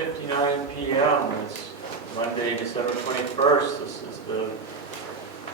6:59 p.m. It's Monday, December 21st. This is the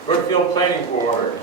Brookfield Planning Board.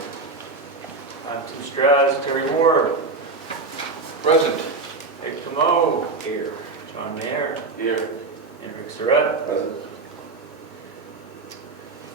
I'm Tim Straz, Terry Ward. Present. Hey, Comeau. Here. John Mayer. Here. And Rick Surratt. Present.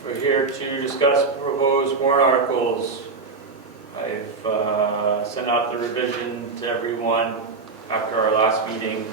We're here to discuss proposed warrant articles. I've sent out the revision to everyone after our last meeting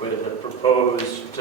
with the proposed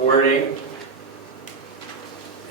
wording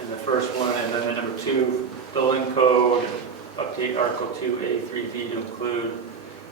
in the first one, and then the number 2, building code, update Article 2A3B to include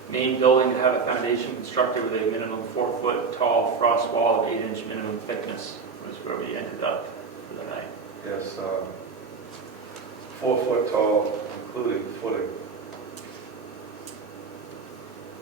main building to have a foundation constructed with a minimum 4-foot tall frost wall of 8-inch minimum thickness, was where we ended up for the night. Yes, 4 foot tall, including footing.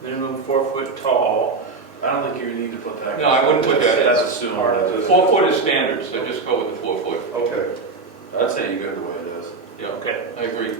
Minimum 4-foot tall. I don't think you need to put that. No, I wouldn't put that. That's assumed. 4 foot is standard, so just go with the 4 foot. Okay. I'd say you go the way it is. Yeah, Okay. I agree.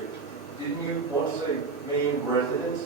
Didn't you want to say main residence?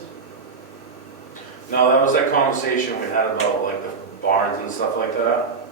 No, that was that conversation we had about like the barns and stuff like that.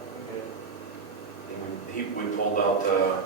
And we pulled out the,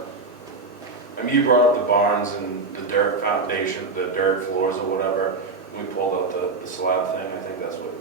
I mean, you brought up the barns and the dirt foundation, the dirt floors or whatever. We pulled out the slab thing. I think that's what.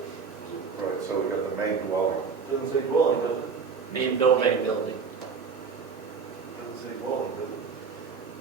Right, so we got the main dwelling. Doesn't say dwelling, does it? Main building. Doesn't say dwelling, does it?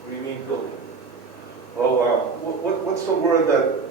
What do you mean building? Well, what's the word that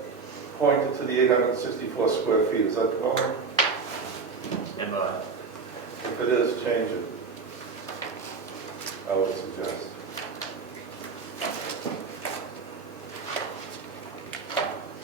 pointed to the 864 square feet? Is that dwelling? And If it is, change it. I would suggest.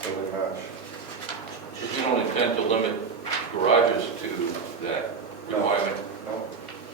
So they match. But you don't intend to limit garages to that requirement. No?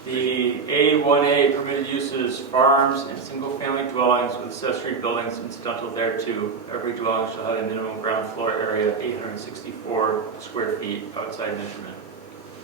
the A1A permitted uses, farms and single-family dwellings with accessory buildings incidental thereto. Every dwelling shall have a minimum ground floor area of 864 square feet outside measurement.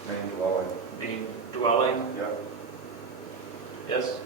Main dwelling. Main dwelling, Yeah. yes?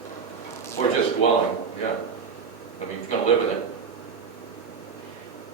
Or just dwelling, yeah. I mean, if you're gonna live in it.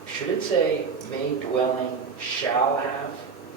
Should it say main dwelling shall have,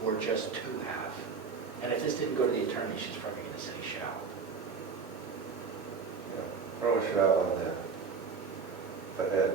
or just to have? And if this didn't go to the attorney, she's probably going to say shall. Yeah. Throw a shell in there. For Ed.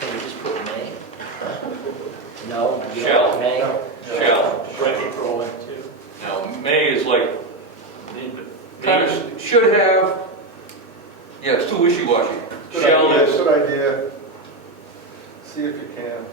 Can we just put may? No? You don't Shall. want may? No. Shall. Right, rolling too. Now, may is like, Main- kind of, should have, yeah, it's too wishy-washy. Good Shall idea, is, good idea. See if you can.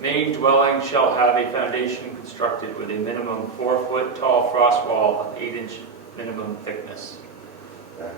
Main dwelling shall have a foundation constructed with a minimum 4-foot tall frost wall of 8-inch minimum thickness. Yeah.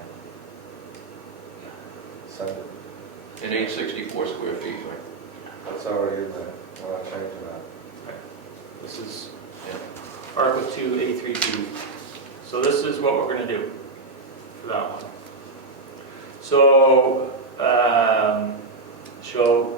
Send it. in 864 square feet. That's already in there. We're not changing that. This is Yeah. Article 2A3B. So this is what we're going to do for that one. So, shall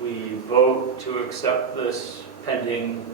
we vote to accept this pending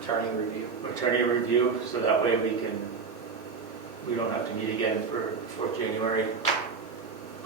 Attorney review. attorney review, so that way we don't have to meet again for January?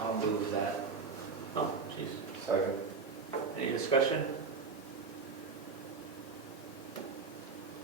I'll move that. Oh, jeez. Second. Any discussion?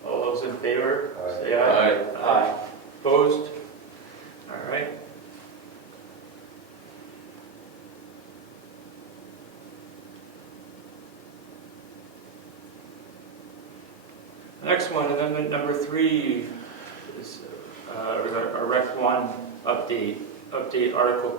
All those in favor, Aye. say aye. Aye. Aye. Opposed? All right. Next one, amendment number 3, is a Rec 1 update. Update Article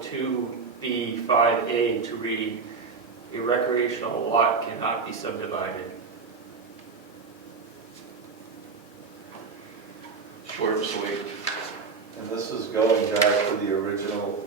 2B5A to read, a recreational lot cannot be subdivided. Short and sweet. And this is going back to the original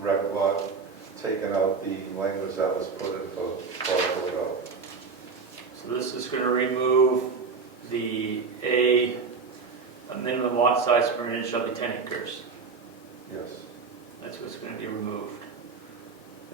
rec lot, taking out the language that was put in for Brookfield. So this is going to remove the a minimum lot size permitted shall be 10 acres. Yes. That's what's going to be removed.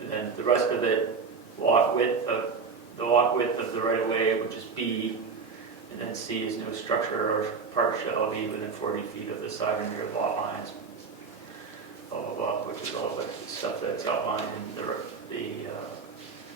And then the rest of it, lot width of the right of way, which is B, and then C is no structure or part shall be within 40 feet of the side and rear lot lines. Blah blah blah, which is all the stuff that's outlined in the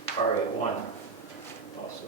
RA1 also.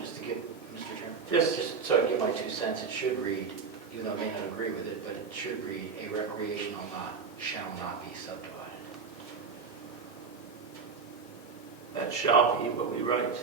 Just to get Mr. Just so I give my 2 cents, it should read, even though I may not agree with it, but it should read, a recreational lot shall not be subdivided. That shall be what we write.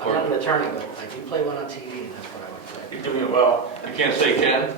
I'm not an attorney, but I do play one on TV, and that's what I would say. You're doing it well. You can't say can,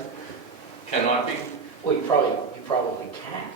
cannot be, Well, you probably can,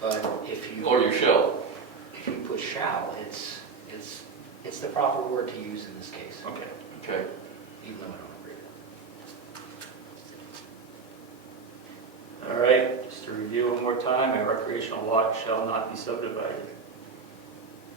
but if you. or you shall. If you put shall, it's the proper word to use in this case, Okay. Okay. even though I don't agree with it. All right, just to review one more time, a recreational lot shall not be subdivided,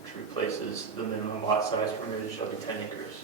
which replaces the minimum lot size permitted shall be 10 acres.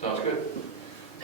Sounds good.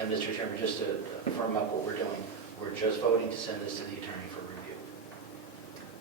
And Mr. Chairman, just to firm up what we're doing, we're just voting to send this to the attorney for review.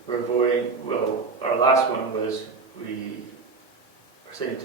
We're voting, well, our last one was we are saying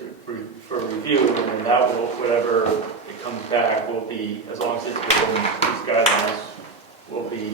for review, and then that will, whatever it comes back will be, as long as it's within these guidelines, will be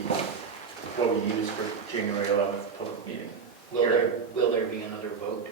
what we use for January 11th public meeting. Will there be another vote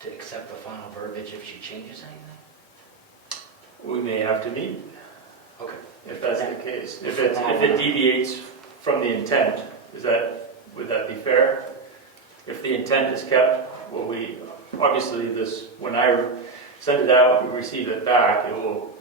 to accept the final verbiage if she changes anything? We may have to meet, Okay. if that's the case. If it deviates from the intent, would that be fair? If the intent is kept, obviously when I send it out, we receive it back, I will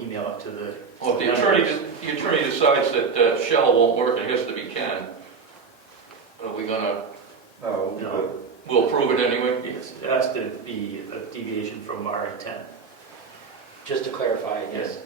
email it to the. Well, if the attorney decides that shall won't work, and it has to be can, are we gonna, No, we'll approve it anyway? Yes, it has to be a deviation from our intent. Just to clarify again. Yes.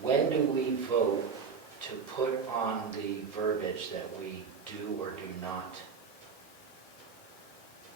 When do we vote to put on the verbiage that we do or do not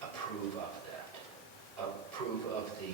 approve of that? Approve of the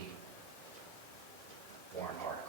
warrant article?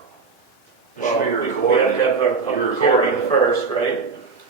Well, Should be we have recorded. to have our public hearing first, right?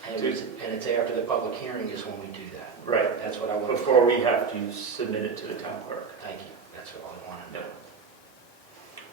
And it's after the public hearing is when we do that. Right, That's what I want to. before we have to submit it to the town clerk. Thank you. That's all I wanted to know.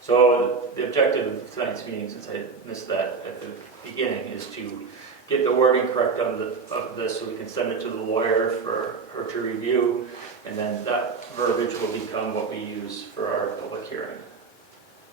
So the objective of tonight's meeting, since I missed that at the beginning, is to get the wording correct of this so we can send it to the lawyer for her to review, and then that verbiage will become what we use for our public hearing.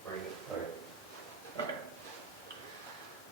Very good. right. Okay.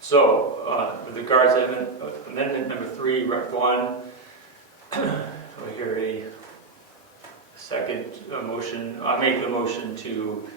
So, with regards to amendment number 3, Rec 1, do I hear a second motion? I make the motion to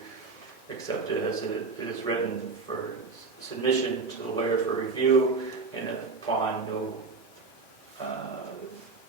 accept it as it is written for submission to the lawyer for review, and upon no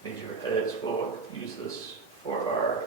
major edits, we'll use this for our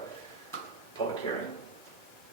public hearing.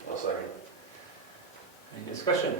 I'll second. Any discussion?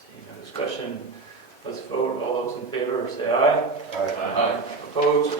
Seeing no discussion, let's vote. All those in favor say aye. Aye. Opposed?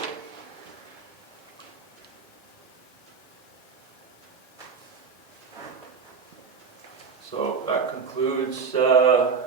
So that concludes the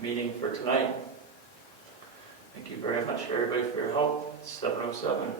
meeting for tonight. Thank you very much, everybody, for your help. It's 7:07.